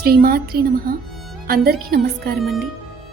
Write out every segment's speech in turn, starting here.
శ్రీమాత్రే నమః. అందరికీ నమస్కారం అండి.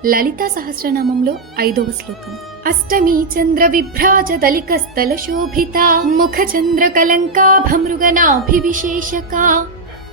లలితా సహస్రనామంలో 5వ శ్లోకం. అష్టమి చంద్ర విభ్రాజ దళికస్థల శోభిత ముఖ చంద్ర కలంకాభమృగనాభివిశేషక.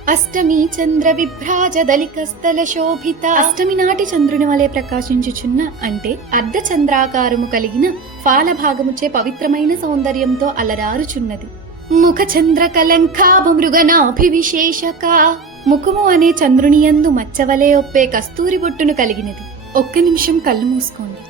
అష్టమి చంద్ర విభ్రాజ దళికస్థల శోభిత. అష్టమి నాటి చంద్రుని వలె ప్రకాశించుచున్న అంటే అర్ధ చంద్రాకారము కలిగిన ఫాలభాగముచే పవిత్రమైన సౌందర్యంతో అలరారుచున్నది. ముఖ చంద్ర కలంకాభమృగనాభివిశేషక. ముఖము అనే చంద్రుని యందు మచ్చవలే ఒప్పే కస్తూరి బొట్టును కలిగినది. ఒక్క నిమిషం కళ్ళు మూసుకోండి.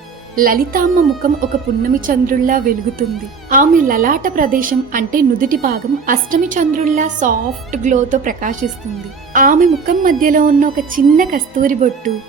లలితామ్మ ముఖం ఒక పున్నమి చంద్రుల్లా వెలుగుతుంది. ఆమె లలాట ప్రదేశం అంటే నుదుటి భాగం అష్టమి చంద్రుల్లా సాఫ్ట్ గ్లోతో ప్రకాశిస్తుంది. ఆమె ముఖం మధ్యలో ఉన్న ఒక చిన్న కస్తూరి బొట్టు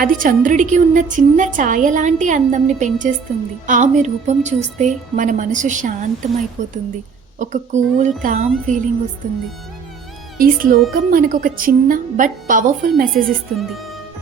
అది చంద్రుడికి ఉన్న చిన్న ఛాయ లాంటి అందంని పెంచేస్తుంది. ఆమె రూపం చూస్తే మన మనసు శాంతమైపోతుంది. ఒక కూల్ కామ్ ఫీలింగ్ వస్తుంది. ఈ శ్లోకం మనకు ఒక చిన్న బట్ పవర్ఫుల్ మెసేజ్ ఇస్తుంది.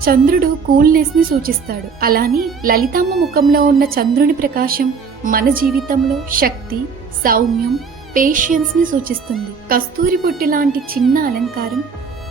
చంద్రుడు కూల్నెస్ ని సూచిస్తాడు. అలానే లలితమ్మ ముఖంలో ఉన్న చంద్రుని ప్రకాశం మన జీవితంలో శక్తి, సౌమ్యం, పేషియన్స్ ని సూచిస్తుంది. కస్తూరి పొట్టి లాంటి చిన్న అలంకారం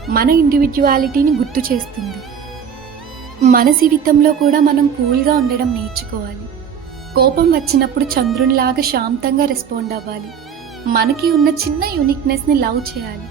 మన ఇండివిడ్యువాలిటీని గుర్తు చేస్తుంది. మన జీవితంలో కూడా మనం కూల్గా ఉండడం నేర్చుకోవాలి. కోపం వచ్చినప్పుడు చంద్రునిలాగా శాంతంగా రెస్పాండ్ అవ్వాలి. మనకి ఉన్న చిన్న యూనిక్నెస్ ని లవ్ చేయాలి.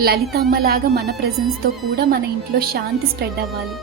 లలితమ్మలాగా మన ప్రెజెన్స్తో కూడా మన ఇంట్లో శాంతి స్ప్రెడ్ అవ్వాలి.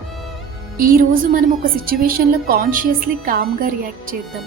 ఈరోజు మనం ఒక సిచ్యువేషన్లో కాన్షియస్లీ కామ్గా రియాక్ట్ చేద్దాం.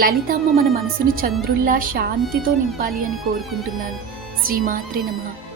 లలితమ్మ మన మనసుని చంద్రుల్లా శాంతితో నింపాలి అని కోరుకుంటున్నాను. శ్రీమాత్రే నమః.